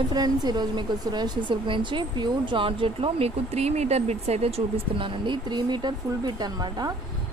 Hi friends, ఈరోజు మీకు Suresh silk నుంచి ప్యూర్ జార్జెట్లో మీకు 3 మీటర్ బిట్స్ అయితే చూపిస్తున్నానండి. 3 మీటర్ ఫుల్ బిట్ అనమాట.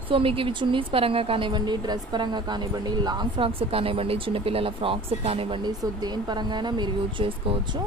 సో మీకు ఇవి చున్నీస్ పరంగా కానివ్వండి, డ్రెస్ పరంగా కానివ్వండి, లాంగ్ ఫ్రాక్స్ కానివ్వండి, చిన్నపిల్లల ఫ్రాక్స్ కానివ్వండి, సో దేని పరంగా అయినా మీరు యూజ్ చేసుకోవచ్చు.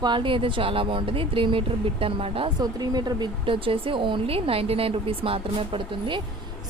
క్వాలిటీ అయితే చాలా బాగుంటుంది. 3 మీటర్ బిట్ అనమాట. సో 3 మీటర్ బిట్ వచ్చేసి ఓన్లీ 99 రూపీస్ మాత్రమే పడుతుంది.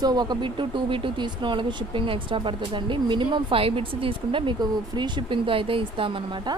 సో ఒక బిట్టు 2 బిట్టు తీసుకున్న వాళ్ళకి షిప్పింగ్ ఎక్స్ట్రా పడుతుందండి. మినిమం 5 బిట్స్ తీసుకుంటే మీకు ఫ్రీ షిప్పింగ్తో అయితే ఇస్తామన్నమాట.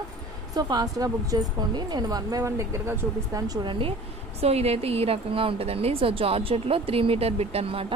సో ఫాస్ట్గా బుక్ చేసుకోండి. నేను 1 బై 1 దగ్గరగా చూపిస్తాను చూడండి. సో ఇదైతే ఈ రకంగా ఉంటుందండి. సో జార్జెట్లో 3 మీటర్ బిట్ అనమాట.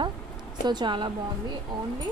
సో చాలా బాగుంది. ఓన్లీ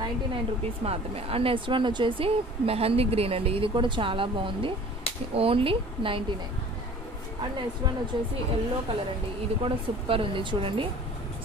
99 రూపీస్ మాత్రమే. అండ్ నెక్స్ట్ వన్ వచ్చేసి మెహందీ గ్రీన్ అండి. ఇది కూడా చాలా బాగుంది. ఓన్లీ 99. అండ్ నెక్స్ట్ వన్ వచ్చేసి ఎల్లో కలర్ అండి. ఇది కూడా సూపర్ ఉంది చూడండి.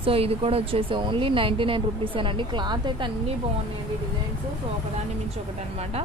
సో ఇది కూడా వచ్చేసి ఓన్లీ 99 రూపీస్ అనండి. క్లాత్ అయితే అన్నీ బాగున్నాయండి, డిజైన్స్. సో ఒకదాని మించి ఒకటి అనమాట.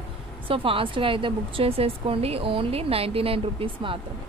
సో ఫాస్ట్గా అయితే బుక్ చేసేసుకోండి. ఓన్లీ 99 రూపీస్ మాత్రమే.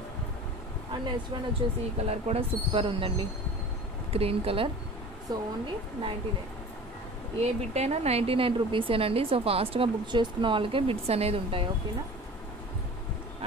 అండ్ నెక్స్ట్ వన్ వచ్చేసి ఈ కలర్ కూడా సూపర్ ఉందండి, గ్రీన్ కలర్. So only 99. ఏ బిట్ అయినా 99 రూపీసేనండి. సో ఫాస్ట్గా బుక్ చేసుకున్న వాళ్ళకే బిట్స్ అనేది ఉంటాయి, ఓకేనా.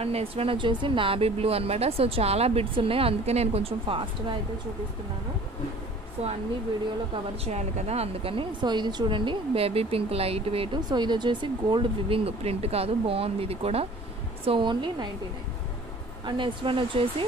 అండ్ నెక్స్ట్ వన్ వచ్చేసి నాబీ బ్లూ అనమాట. సో చాలా బిట్స్ ఉన్నాయి, అందుకే నేను కొంచెం ఫాస్ట్గా అయితే చూపిస్తున్నాను. సో అన్ని వీడియోలో కవర్ చేయాలి కదా, అందుకని. సో ఇది చూడండి, baby pink light weight. So ఇది వచ్చేసి గోల్డ్ వివింగ్ ప్రింట్ కాదు, బాగుంది ఇది కూడా. So only 99. And next one వచ్చేసి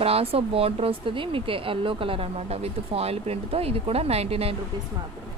బ్రాసో బార్డర్ వస్తుంది మీకు, ఎల్లో కలర్ అనమాట విత్ ఫాయిల్ ప్రింట్తో. ఇది కూడా 99 రూపీస్ మాత్రమే.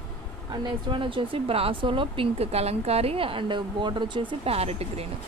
అండ్ నెక్స్ట్ వన్ వచ్చేసి బ్రాసోలో పింక్ కలంకారీ అండ్ బార్డర్ వచ్చేసి ప్యారెట్ గ్రీన్.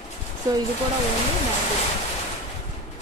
సో ఇది కూడా only 99.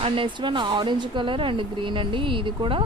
And next one orange colour and green అండి. ఇది కూడా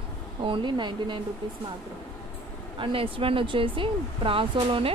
ఓన్లీ 99 రూపీస్ మాత్రమే. అండ్ నెక్స్ట్ వన్ వచ్చేసి బ్రాసోలోనే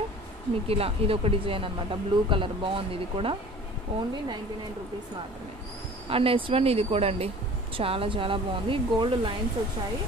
మీకు ఇలా ఇది ఒక డిజైన్ అనమాట, బ్లూ కలర్ బాగుంది. ఇది కూడా ఓన్లీ 99 రూపీస్ మాత్రమే. అండ్ నెక్స్ట్ వన్ ఇది కూడా అండి, చాలా చాలా బాగుంది. గోల్డ్ లైన్స్ వచ్చాయి.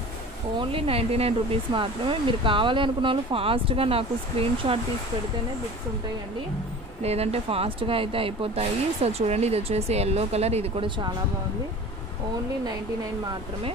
ఓన్లీ 99 రూపీస్ మాత్రమే. మీరు కావాలి అనుకున్న వాళ్ళు ఫాస్ట్గా నాకు స్క్రీన్ షాట్ తీసి పెడితేనే బిట్స్ ఉంటాయండి, లేదంటే ఫాస్ట్గా అయితే అయిపోతాయి. సో చూడండి, ఇది వచ్చేసి ఎల్లో కలర్. ఇది కూడా చాలా బాగుంది. ఓన్లీ 99 మాత్రమే.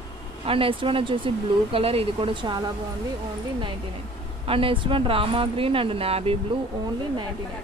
అండ్ నెక్స్ట్ వన్ వచ్చేసి బ్లూ కలర్. ఇది కూడా చాలా బాగుంది. Only 99. And next one Rama green and నాబీ blue. Only 99.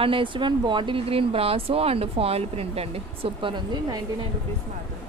And next one bottle green brasso and foil print అండి. సూపర్ ఉంది. 99 రూపీస్ మాత్రమే.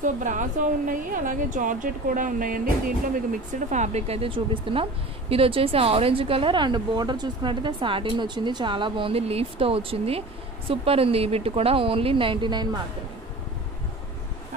సో బ్రాసో ఉన్నాయి, అలాగే జార్జెట్ కూడా ఉన్నాయండి. దీంట్లో మీకు మిక్స్డ్ ఫ్యాబ్రిక్ అయితే చూపిస్తున్నాం. ఇది వచ్చేసి ఆరెంజ్ కలర్ అండ్ బోర్డర్ చూసుకున్నట్టయితే సాటిన్ వచ్చింది, చాలా బాగుంది. లీఫ్తో వచ్చింది, సూపర్ ఉంది. ఈ బిట్ కూడా ఓన్లీ 99 మాత్రమే.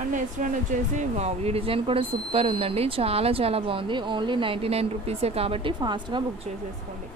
అండ్ నెక్స్ట్ వన్ వచ్చేసి వావ్, ఈ డిజైన్ కూడా సూపర్ ఉందండి, చాలా చాలా బాగుంది. ఓన్లీ 99 రూపీసే కాబట్టి ఫాస్ట్గా బుక్ చేసేసుకోండి.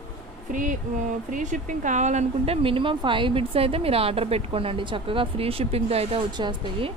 ఫ్రీ షిప్పింగ్ కావాలనుకుంటే మినిమం 5 బిట్స్ అయితే మీరు ఆర్డర్ పెట్టుకోండి. చక్కగా ఫ్రీ షిప్పింగ్తో అయితే వచ్చేస్తాయి.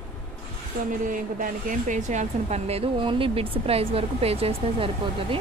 సో మీరు ఇంక దానికి ఏం పే చేయాల్సిన పని లేదు. ఓన్లీ బిట్స్ ప్రైస్ వరకు పే చేస్తే సరిపోతుంది.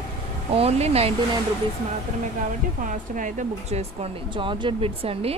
ఓన్లీ 99 రూపీస్ మాత్రమే కాబట్టి ఫాస్ట్గా అయితే బుక్ చేసుకోండి. జార్జెట్ బిట్స్ అండి,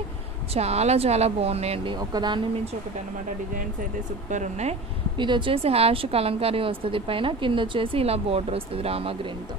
చాలా చాలా బాగున్నాయండి, ఒకదాన్ని మించి ఒకటి అనమాట. డిజైన్స్ అయితే సూపర్ ఉన్నాయి. ఇది వచ్చేసి హ్యాష్ కలంకారీ వస్తుంది పైన, కింద వచ్చేసి ఇలా బోర్డర్ వస్తుంది రామా గ్రీన్తో.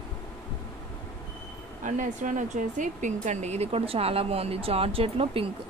అండ్ నెక్స్ట్ వన్ వచ్చేసి పింక్ అండి. ఇది కూడా చాలా బాగుంది, జార్జెట్లో పింక్.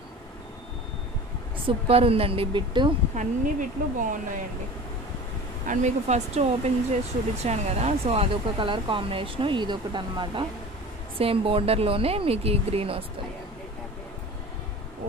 సూపర్ ఉందండి బిట్టు, అన్ని బిట్లు బాగున్నాయండి. అండ్ మీకు ఫస్ట్ ఓపెన్ చేసి చూపించాను కదా, సో అదొక కలర్ కాంబినేషను, ఇదొకటి అనమాట. సేమ్ బోర్డర్లోనే మీకు ఈ గ్రీన్ వస్తుంది.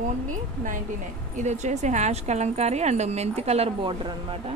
ఓన్లీ 99. ఇది వచ్చేసి హ్యాష్ కలంకారీ అండ్ మెంతి కలర్ బోర్డర్ అనమాట.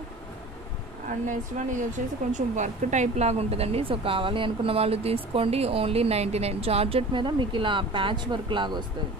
అండ్ నెక్స్ట్ వన్ ఇది వచ్చేసి కొంచెం వర్క్ టైప్ లాగా ఉంటుందండి. సో కావాలి అనుకున్న వాళ్ళు తీసుకోండి. ఓన్లీ 99. జార్జెట్ మీద మీకు ఇలా ప్యాచ్ వర్క్ లాగా వస్తుంది.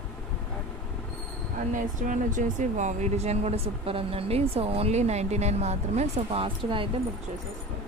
అండ్ నెక్స్ట్ వన్ వచ్చేసి వావ్, ఈ డిజైన్ కూడా సూపర్ ఉందండి. సో ఓన్లీ 99 మాత్రమే. సో ఫాస్ట్గా అయితే బుక్ చేసేసుకోండి.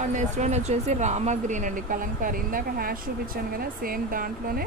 అండ్ నెక్స్ట్ వన్ వచ్చేసి రామా గ్రీన్ అండి, కలంకారీ. ఇందాక హ్యాష్ చూపించాను కదా, సేమ్ దాంట్లోనే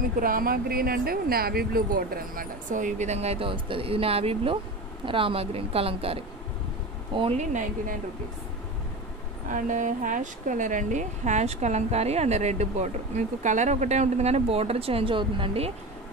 మీకు Rama green and navy blue border అనమాట. సో ఈ విధంగా అయితే వస్తుంది. ఇది navy blue, Rama green Kalamkari. Only 99 rupees. And hash colour అండి, hash Kalamkari and red border. మీకు కలర్ ఒకటే ఉంటుంది కానీ బోర్డర్ చేంజ్ అవుతుందండి.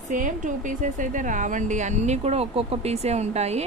సేమ్ 2 పీసెస్ అయితే రావండి, అన్నీ కూడా ఒక్కొక్క పీసే ఉంటాయి.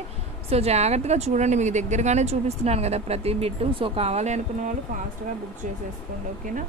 సో జాగ్రత్తగా చూడండి, మీకు దగ్గరగానే చూపిస్తున్నాను కదా ప్రతి బిట్టు. సో కావాలి అనుకున్న వాళ్ళు ఫాస్ట్గా బుక్ చేసేసుకోండి, ఓకేనా.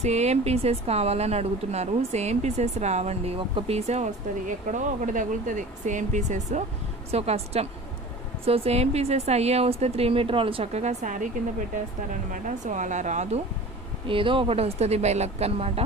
సేమ్ పీసెస్ కావాలని అడుగుతున్నారు, సేమ్ పీసెస్ రావండి, ఒక్క పీసే వస్తుంది, ఎక్కడో ఒకటి తగులుతుంది సేమ్ పీసెస్. సో కష్టం. సో సేమ్ పీసెస్ అయ్యే వస్తే 3 మీటర్ వాళ్ళు చక్కగా శారీ కింద పెట్టేస్తారనమాట. సో అలా రాదు, ఏదో ఒకటి వస్తుంది బై లక్ అనమాట.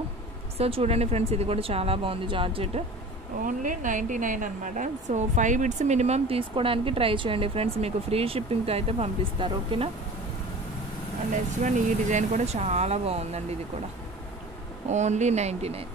సో చూడండి ఫ్రెండ్స్, ఇది కూడా చాలా బాగుంది జార్జెట్. ఓన్లీ 99 అనమాట. సో 5 బిట్స్ మినిమం తీసుకోవడానికి ట్రై చేయండి ఫ్రెండ్స్, మీకు ఫ్రీ షిప్పింగ్తో అయితే పంపిస్తారు. ఓకేనా. అండ్ నెక్స్ట్ వన్ ఈ డిజైన్ కూడా చాలా బాగుందండి, ఇది కూడా ఓన్లీ 99.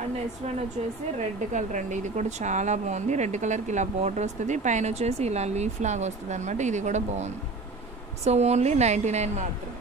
అండ్ నెక్స్ట్ వన్ వచ్చేసి రెడ్ కలర్ అండి, ఇది కూడా చాలా బాగుంది. రెడ్ కలర్కి ఇలా బార్డర్ వస్తుంది, పైన వచ్చేసి ఇలా లీఫ్ లాగా వస్తుంది అనమాట. ఇది కూడా బాగుంది. సో ఓన్లీ 99 మాత్రమే.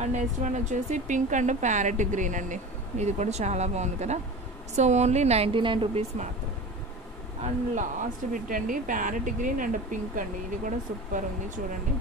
అండ్ నెక్స్ట్ వన్ వచ్చేసి పింక్ అండ్ ప్యారెట్ గ్రీన్ అండి, ఇది కూడా చాలా బాగుంది కదా. సో ఓన్లీ 99 రూపీస్ మాత్రం. అండ్ లాస్ట్ బిట్ అండి ప్యారెట్ గ్రీన్ అండ్ పింక్ అండి, ఇది కూడా సూపర్ ఉంది చూడండి.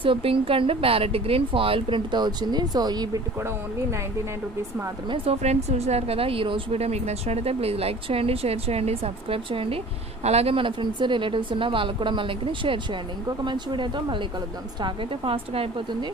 So pink and parrot green foil ప్రింట్తో వచ్చింది. సో ఈ బిట్ కూడా ఓన్లీ 99 రూపీస్ మాత్రమే. సో ఫ్రెండ్స్ చూసారు కదా, ఈ రోజు వీడియో మీకు నచ్చినట్లయితే ప్లీజ్ లైక్ చేయండి, షేర్ చేయండి, సబ్స్క్రైబ్ చేయండి. అలాగే మన ఫ్రెండ్స్ రిలేటివ్స్ ఉన్న వాళ్ళకు కూడా మన లింక్ని షేర్ చేయండి. ఇంకొక మంచి వీడియోతో మళ్ళీ కలుద్దాం. స్టాక్ అయితే ఫాస్ట్గా అయిపోతుంది,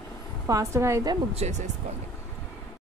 ఫాస్ట్గా అయితే బుక్ చేసేసుకోండి.